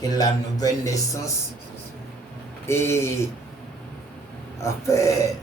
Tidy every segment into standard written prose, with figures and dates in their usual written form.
que la nouvelle naissance est a fait,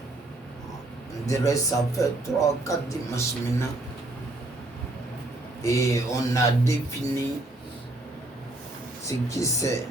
on dirait ça fait 3 ou 4 dimanches maintenant. Et on a défini ce qui c'est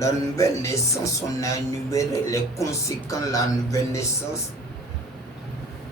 la nouvelle naissance. On a énuméré les conséquences de la nouvelle naissance.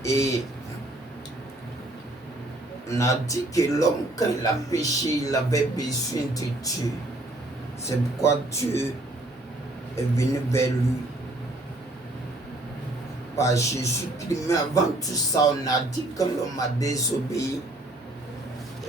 Et on a dit que l'homme, quand il a péché, il avait besoin de Dieu. C'est pourquoi Dieu est venu vers lui par Jésus-Christ. Mais avant tout ça, on a dit que l'homme a désobéi.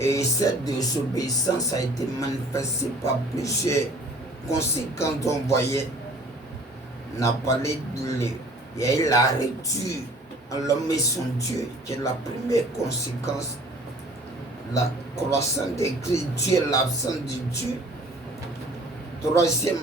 Et cette désobéissance a été manifestée par plusieurs conséquences qu'on voyait. On a parlé de lui. Et il a réduit l'homme et son Dieu, qui est la première conséquence. La croissance de Christ, Dieu est l'absence de Dieu. Troisième,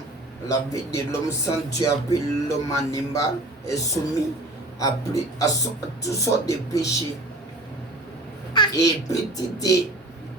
la vie de l'homme sans Dieu, appelé l'homme animal, est soumis à toutes sortes de péchés. Et petit,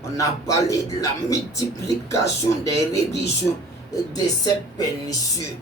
on a parlé de la multiplication des religions et de cette pernicieux.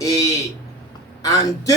Et en deux,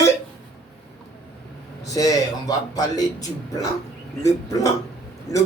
on va parler du plan, le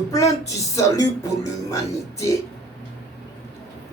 plan du salut pour l'humanité.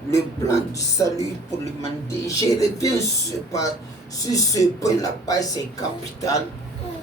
Le plan du salut pour l'humanité. Je reviens sur ce point, la page c'est capital.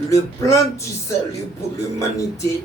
Le plan du salut pour l'humanité,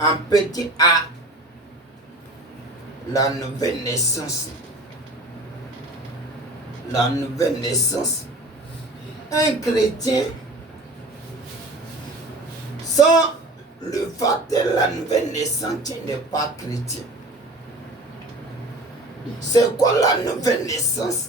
en petit A, la nouvelle naissance. La nouvelle naissance. Un chrétien, sans le facteur de la nouvelle naissance, tu n'es pas chrétien. C'est quoi la nouvelle naissance?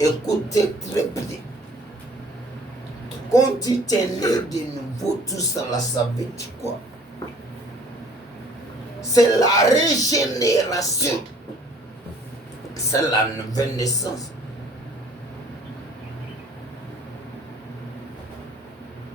Écoutez très bien. Quand tu t'es né de nouveau, tout ça, ça veut dire quoi? C'est la régénération. C'est la nouvelle naissance.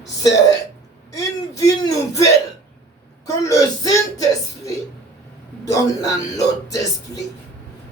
C'est une vie nouvelle que le Saint-Esprit donne à notre esprit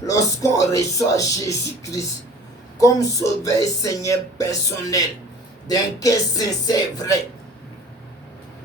lorsqu'on reçoit Jésus-Christ comme sauveur et Seigneur personnel d'un cœur sincère et vrai.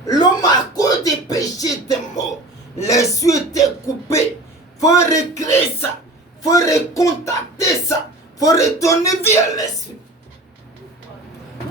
L'homme à cause des péchés était mort. L'esprit était coupé. Il faut recréer ça. Il faut recontacter ça. Il faut redonner vie à l'esprit.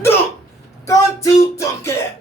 Donc, quand tu ouvres ton cœur,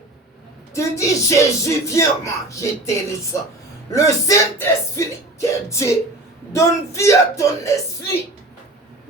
tu dis Jésus, viens moi, je te reçois. Le Saint-Esprit, qui est Dieu, donne vie à ton esprit.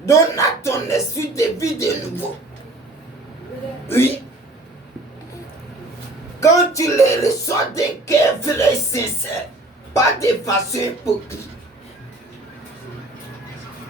Donne à ton esprit des vies de nouveau. Oui. Quand tu les reçois d'un cœur vrai et sincère, pas de façon hypocrite.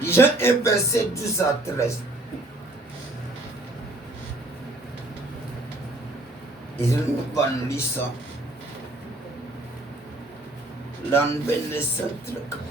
Jean 1, verset 12 à 13. Et nous allons lire ça. La nouvelle naissance très capitale.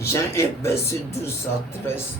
Jean 1, verset 12 à 13.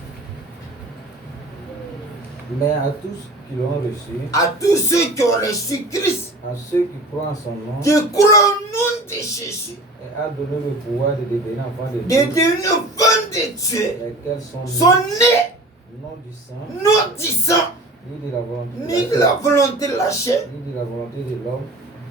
Mais à tous qui l'ont reçu, à tous ceux qui ont reçu Christ, à ceux qui croient en son nom, qui croient au nom de Jésus, et a donné le pouvoir de devenir enfants de de Dieu, devenir enfants de Dieu, lesquels sont nés non du sang, non du sang, ni de la volonté de la chair, ni de la volonté de l'homme,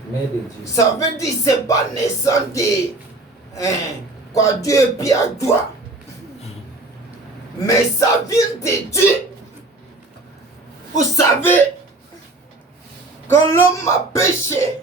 mais de Dieu. Ça veut dire que ce n'est pas naissant de quoi Dieu et puis à toi. Mais ça vient de Dieu. Vous savez, quand l'homme a péché,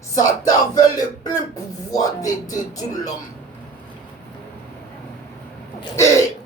Satan avait le plein pouvoir de détruire l'homme. Et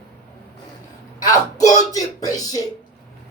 à cause du péché,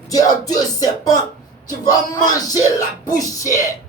Dieu a dit au serpent, tu vas manger la poussière.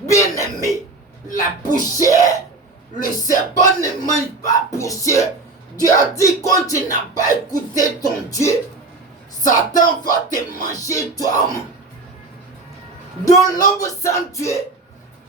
Bien-aimé, la poussière, le serpent ne mange pas poussière. Dieu a dit, quand tu n'as pas écouté ton Dieu, Satan va te manger toi-même. Donc l'homme sans Dieu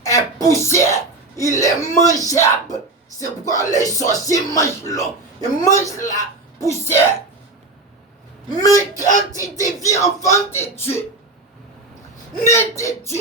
est poussière, il est mangeable. C'est pourquoi les sorciers mangent l'homme, ils mangent la poussière. Mais quand tu deviens enfant de Dieu, né de Dieu,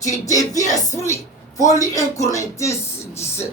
tu deviens esprit. Il faut lire 1 Corinthiens 6, 17.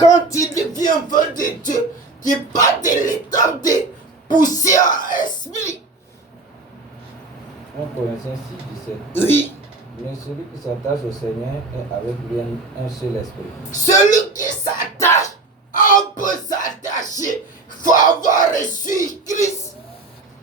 Quand tu deviens enfant de Dieu, tu pars de l'étape de poussière esprit. 1 Corinthiens 6, 17. Oui. Mais celui qui s'attache au Seigneur est avec lui un seul esprit. Celui qui s'attache, on peut s'attacher. Il faut avoir reçu Christ.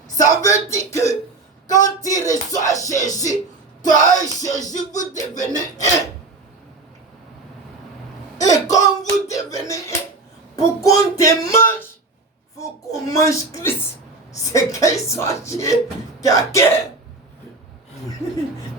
Ça veut dire que quand tu reçois Jésus, toi et Jésus, vous devenez un. Et quand vous devenez un, pour qu'on te mange, il faut qu'on mange Christ. C'est qu'il soit quelqu'un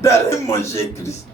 d'aller manger Christ.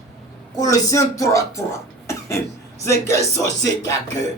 Colossiens 3:3. C'est qu'il soit quelqu'un.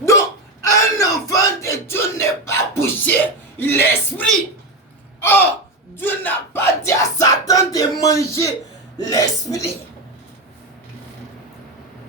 Donc, un enfant de Dieu n'est pas poussé, il est esprit. Oh, Dieu n'a pas dit à Satan de manger l'esprit.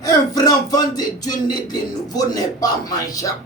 Un vrai enfant de Dieu né de nouveau n'est pas mangeable.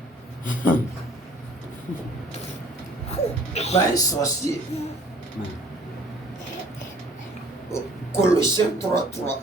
Pas un sorcier. Colossiens 3:3.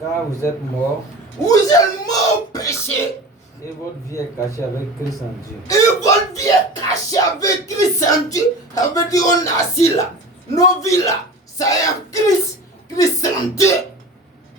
Car vous êtes morts Vous êtes morts au péché. et votre vie est cachée avec Christ en Dieu. Et votre vie est cachée avec Christ en Dieu. Ça veut dire on est assis là. Nos vies là, ça est en Christ. Christ en Dieu.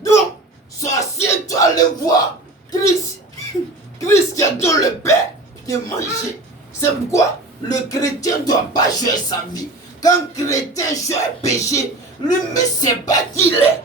Donc, sorcier doit le voir. Christ. Christ qui est dans le Père qui est mangé. C'est pourquoi le chrétien ne doit pas jouer sa vie. Quand le chrétien joue à péché, lui-même ne sait pas qui il est.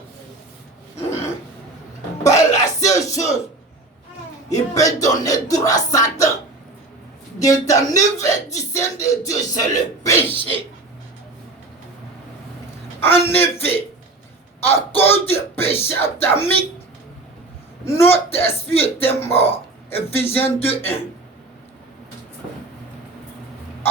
Par la seule chose, il peut donner droit à Satan de t'enlever du sein de Dieu, c'est le péché. En effet, à cause du péché adamique, notre esprit était mort. Ephésiens 2:1.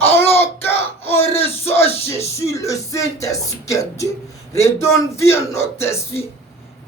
Alors quand on reçoit Jésus, le Saint-Esprit que Dieu redonne vie à notre esprit,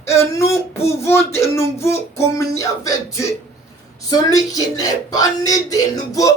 et nous pouvons de nouveau communier avec Dieu. Celui qui n'est pas né de nouveau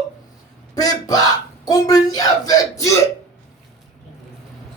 ne peut pas communier avec Dieu.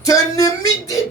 Tu es ennemi de